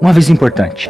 Um aviso importante.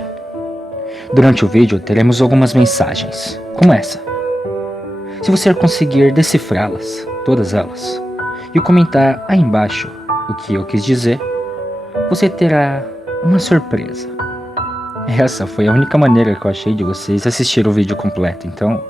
Durante o vídeo teremos algumas mensagens, como essa. Se você conseguir decifrá-las, todas elas, e comentar aí embaixo o que eu quis dizer, você terá uma surpresa. Essa foi a única maneira que eu achei de vocês assistir o vídeo completo, então,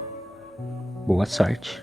boa sorte.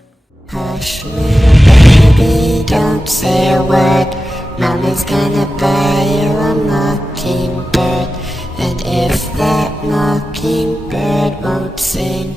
Hush, little baby, don't say a word. Mama's gonna buy you a mockingbird. And if that mockingbird won't sing,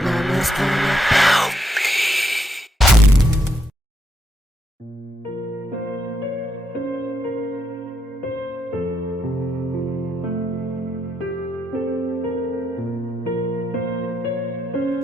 Mama's gonna help me.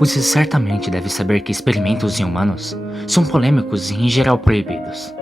Você certamente deve saber que experimentos em humanos são polêmicos e em geral proibidos.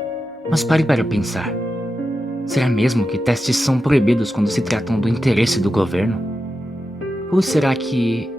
Mas pare para pensar. Será mesmo que testes são proibidos quando se tratam do interesse do governo? Ou será que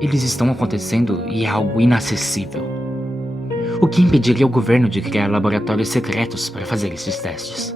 eles estão acontecendo e é algo inacessível? O que impediria o governo de criar laboratórios secretos para fazer esses testes?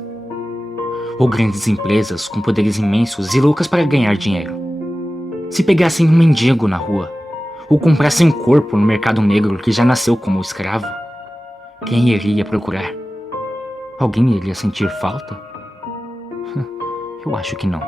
Ou grandes empresas com poderes imensos e loucas para ganhar dinheiro? Se pegassem um mendigo na rua, ou comprassem um corpo no mercado negro que já nasceu como escravo, quem iria procurar? Alguém iria sentir falta? Eu acho que não.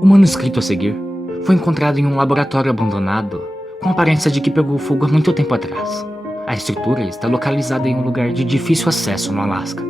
O manuscrito a seguir foi encontrado em um laboratório abandonado, com a aparência de que pegou fogo há muito tempo atrás. A estrutura está localizada em um lugar de difícil acesso no Alasca.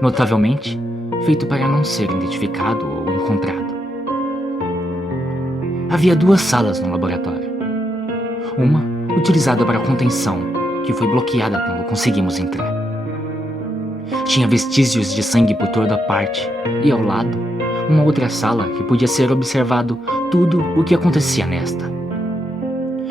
Notavelmente, feito para não ser identificado ou encontrado. Havia 2 salas no laboratório. Uma, utilizada para contenção, que foi bloqueada quando conseguimos entrar. Tinha vestígios de sangue por toda parte, e ao lado, uma outra sala que podia ser observado tudo o que acontecia nesta.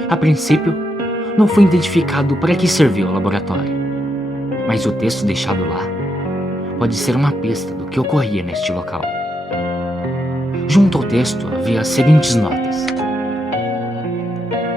A princípio, não foi identificado para que serviu o laboratório, mas o texto deixado lá pode ser uma pista do que ocorria neste local. Junto ao texto havia as seguintes notas: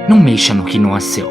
não mexa no que não é seu.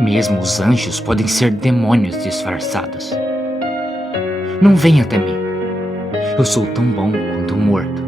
Mesmo os anjos podem ser demônios disfarçados. Não venha até mim. Eu sou tão bom quanto morto.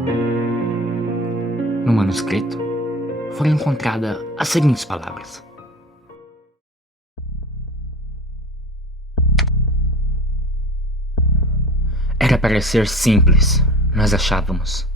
No manuscrito foram encontradas as seguintes palavras: era para ser simples, nós achávamos.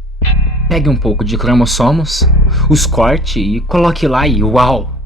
Pegue um pouco de cromossomos, os corte e coloque lá e uau!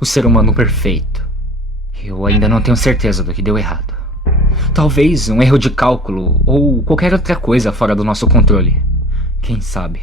O ser humano perfeito. Eu ainda não tenho certeza do que deu errado. Talvez um erro de cálculo ou qualquer outra coisa fora do nosso controle. Quem sabe?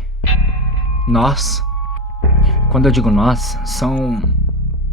Nós, quando eu digo nós, são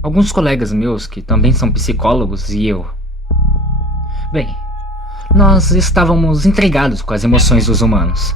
alguns colegas meus que também são psicólogos e eu. Bem, nós estávamos intrigados com as emoções dos humanos.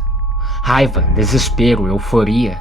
Raiva, desespero, euforia.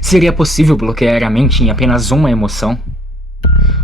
Seria possível bloquear a mente em apenas uma emoção?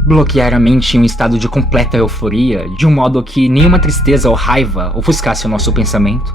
Bloquear a mente em um estado de completa euforia, de um modo que nenhuma tristeza ou raiva ofuscasse o nosso pensamento?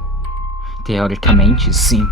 Teoricamente, sim.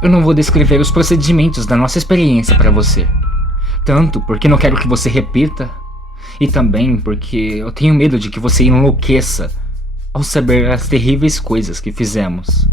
Eu não vou descrever os procedimentos da nossa experiência para você. Tanto porque não quero que você repita, e também porque eu tenho medo de que você enlouqueça ao saber as terríveis coisas que fizemos.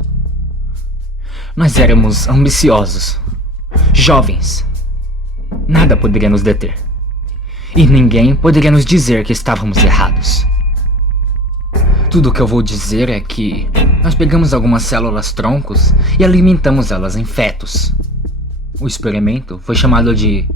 Nós éramos ambiciosos, jovens. Nada poderia nos deter. E ninguém poderia nos dizer que estávamos errados. Tudo o que eu vou dizer é que nós pegamos algumas células troncos e alimentamos elas em fetos. O experimento foi chamado de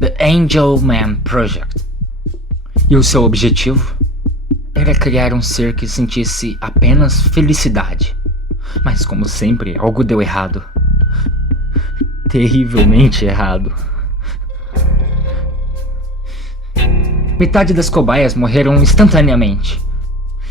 The Angel Man Project. E o seu objetivo era criar um ser que sentisse apenas felicidade. Mas como sempre, algo deu errado. Terrivelmente errado. Metade das cobaias morreram instantaneamente,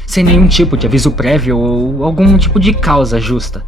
sem nenhum tipo de aviso prévio ou algum tipo de causa justa.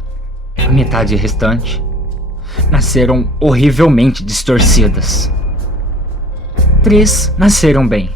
A metade restante nasceram horrivelmente distorcidas. 3 nasceram bem.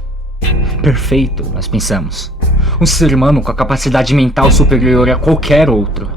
Perfeito, nós pensamos. Um ser humano com a capacidade mental superior a qualquer outro,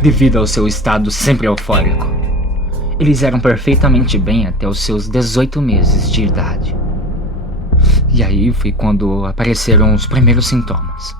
devido ao seu estado sempre eufórico. Eles eram perfeitamente bem até os seus 18 meses de idade. E aí foi quando apareceram os primeiros sintomas.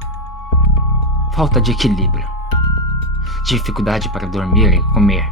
Falta de equilíbrio. dificuldade para dormir e comer,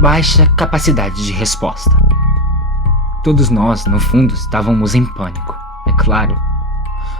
baixa capacidade de resposta. Todos nós, no fundo, estávamos em pânico, é claro,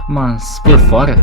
mas por fora,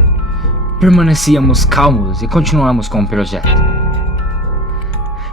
permanecíamos calmos e continuamos com o projeto.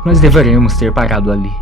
Nós deveríamos ter parado ali.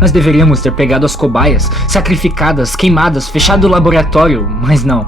Nós deveríamos ter pegado as cobaias, sacrificadas, queimadas, fechado o laboratório, mas não.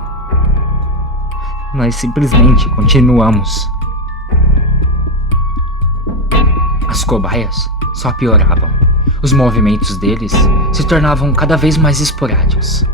Nós simplesmente continuamos. As cobaias só pioravam. Os movimentos deles se tornavam cada vez mais esporádicos.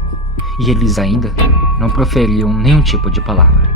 E eles ainda não proferiam nenhum tipo de palavra,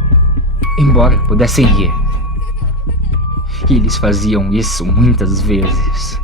embora pudessem rir. E eles faziam isso muitas vezes.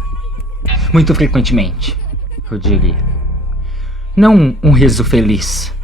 Muito frequentemente, eu diria. Não um riso feliz,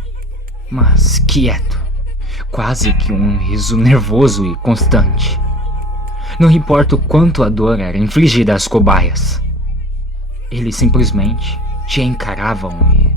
mas quieto. Quase que um riso nervoso e constante. Não importa o quanto a dor era infligida às cobaias. Eles simplesmente te encaravam e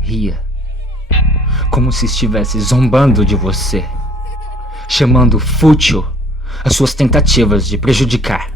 ria. Como se estivesse zombando de você. Chamando fútil as suas tentativas de prejudicar.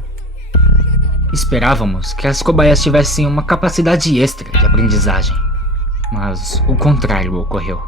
Esperávamos que as cobaias tivessem uma capacidade extra de aprendizagem, mas o contrário ocorreu.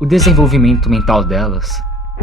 O desenvolvimento mental delas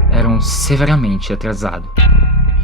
era severamente atrasado.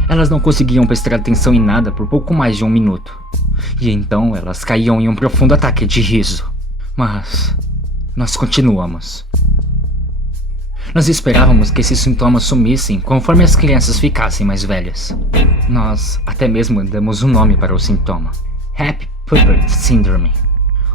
Elas não conseguiam prestar atenção em nada por pouco mais de 1 minuto, e então elas caíam em um profundo ataque de riso. Mas nós continuamos. Nós esperávamos que esses sintomas sumissem conforme as crianças ficassem mais velhas. Nós até mesmo demos um nome para o sintoma: Happy Puberty Syndrome.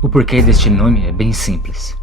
O porquê deste nome é bem simples.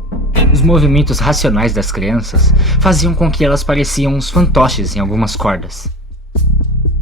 Os movimentos racionais das crianças faziam com que elas pareciam uns fantoches em algumas cordas.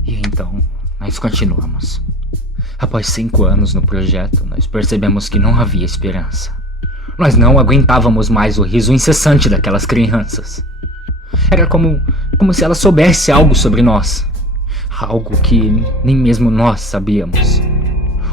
E então, nós continuamos. Após 5 anos no projeto, nós percebemos que não havia esperança. Nós não aguentávamos mais o riso incessante daquelas crianças. Era como se ela soubesse algo sobre nós. Algo que nem mesmo nós sabíamos.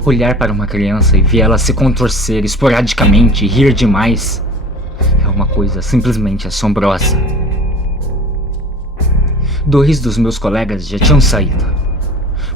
Olhar para uma criança e ver ela se contorcer esporadicamente e rir demais é uma coisa simplesmente assombrosa. 2 dos meus colegas já tinham saído,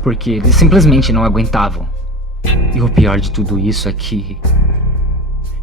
porque eles simplesmente não aguentavam. E o pior de tudo isso é que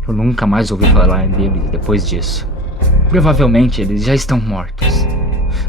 eu nunca mais ouvi falar deles depois disso. Provavelmente eles já estão mortos.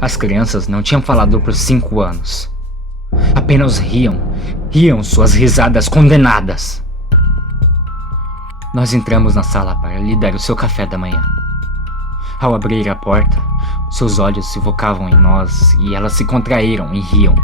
As crianças não tinham falado por 5 anos. Apenas riam suas risadas condenadas. Nós entramos na sala para lhe dar o seu café da manhã. Ao abrir a porta, seus olhos se focavam em nós e elas se contraíram e riam.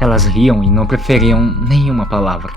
Elas riam e não preferiam nenhuma palavra.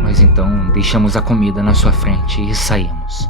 Nós então deixamos a comida na sua frente e saímos.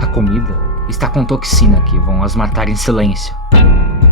A comida está com toxina que vão as matar em silêncio,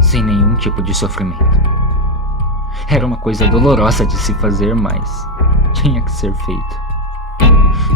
sem nenhum tipo de sofrimento. Era uma coisa dolorosa de se fazer, mas tinha que ser feito.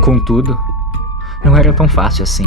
Contudo, não era tão fácil assim.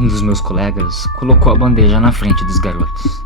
Um dos meus colegas colocou a bandeja na frente dos garotos.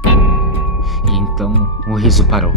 E então o riso parou.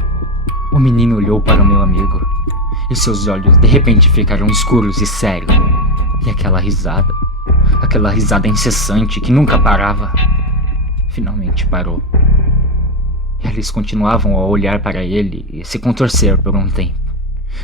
O menino olhou para o meu amigo e seus olhos de repente ficaram escuros e sérios. E aquela risada incessante que nunca parava, finalmente parou. Eles continuavam a olhar para ele e se contorcer por um tempo.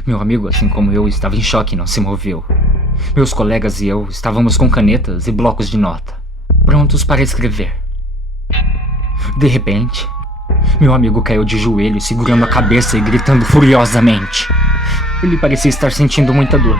Meu amigo, assim como eu, estava em choque e não se moveu. Meus colegas e eu estávamos com canetas e blocos de nota, prontos para escrever. De repente, meu amigo caiu de joelhos, segurando a cabeça e gritando furiosamente. Ele parecia estar sentindo muita dor.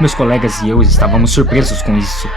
Meus colegas e eu estávamos surpresos com isso.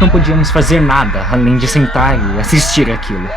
Não podíamos fazer nada além de sentar e assistir aquilo.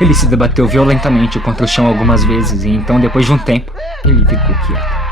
Ele se debateu violentamente contra o chão algumas vezes e então, depois de um tempo, ele ficou quieto.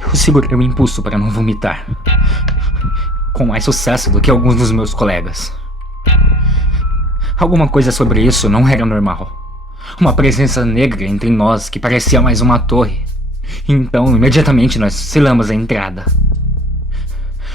Eu segurei o impulso para não vomitar, com mais sucesso do que alguns dos meus colegas. Alguma coisa sobre isso não era normal. Uma presença negra entre nós que parecia mais uma torre. Então, imediatamente nós selamos a entrada.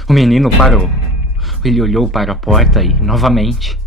O menino parou. Ele olhou para a porta e, novamente,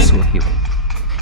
sorriu.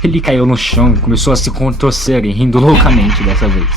Ele caiu no chão e começou a se contorcer e rindo loucamente dessa vez.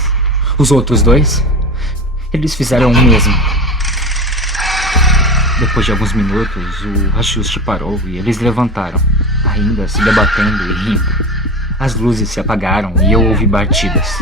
Os outros 2, eles fizeram o mesmo. Depois de alguns minutos, o ajuste parou e eles levantaram, ainda se debatendo e rindo. As luzes se apagaram e eu ouvi batidas,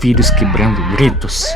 vidros quebrando, gritos.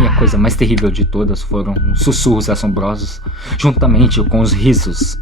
E a coisa mais terrível de todas foram os sussurros assombrosos, juntamente com os risos.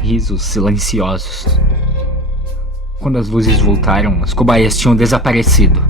Risos silenciosos. Quando as luzes voltaram, as cobaias tinham desaparecido.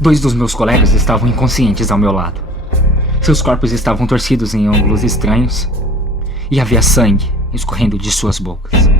2 dos meus colegas estavam inconscientes ao meu lado. Seus corpos estavam torcidos em ângulos estranhos e havia sangue escorrendo de suas bocas.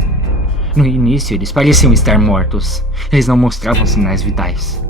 No início, eles pareciam estar mortos. Eles não mostravam sinais vitais.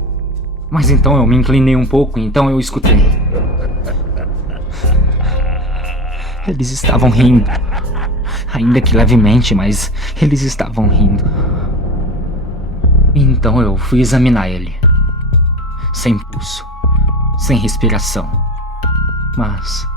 Mas então eu me inclinei um pouco e então eu escutei. Eles estavam rindo. Ainda que levemente, mas eles estavam rindo. E então eu fui examinar ele. Sem pulso, sem respiração. Mas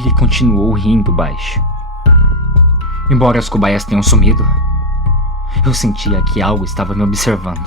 ele continuou rindo baixo. Embora as cobaias tenham sumido, eu sentia que algo estava me observando.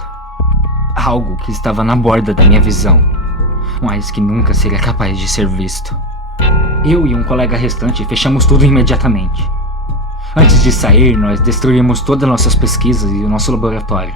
Algo que estava na borda da minha visão, mas que nunca seria capaz de ser visto. Eu e um colega restante fechamos tudo imediatamente. Antes de sair, nós destruímos todas as nossas pesquisas e o nosso laboratório.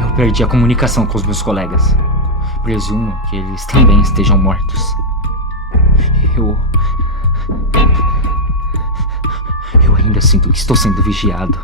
Eu perdi a comunicação com os meus colegas. Presumo que eles também estejam mortos. Eu ainda sinto que estou sendo vigiado.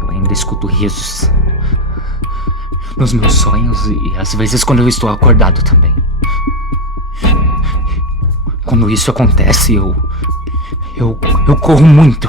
Eu ainda escuto risos nos meus sonhos e às vezes quando eu estou acordado também. Quando isso acontece, eu corro muito.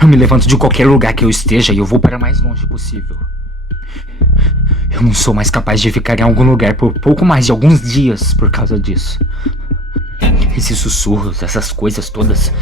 Eu me levanto de qualquer lugar que eu esteja e eu vou para o mais longe possível. Eu não sou mais capaz de ficar em algum lugar por pouco mais de alguns dias por causa disso. Esses sussurros, essas coisas todas,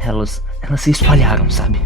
elas se espalharam, sabe?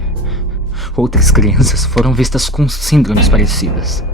Outras crianças foram vistas com síndromes parecidas.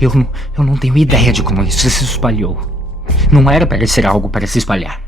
Eu não tenho ideia de como isso se espalhou. Não era para ser algo para se espalhar.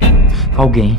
Alguém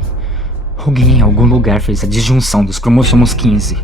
em algum lugar fez a disjunção dos cromossomos 15.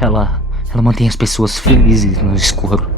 Ela mantém as pessoas felizes no escuro.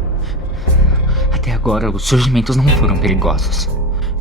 Até agora, os surgimentos não foram perigosos.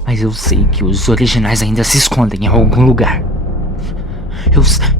Mas eu sei que os originais ainda se escondem em algum lugar.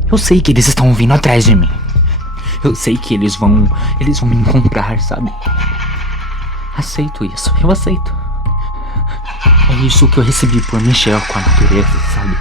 Eu sei que eles estão vindo atrás de mim. Eu sei que eles vão me encontrar, sabe? Aceito isso, eu aceito. É isso que eu recebi por Michel com a natureza, sabe?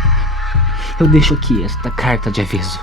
Eu deixo aqui esta carta de aviso.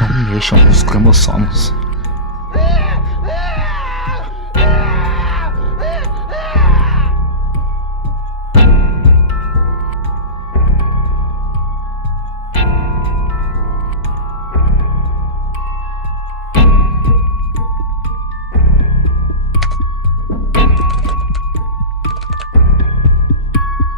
Não mexam nos cromossomos.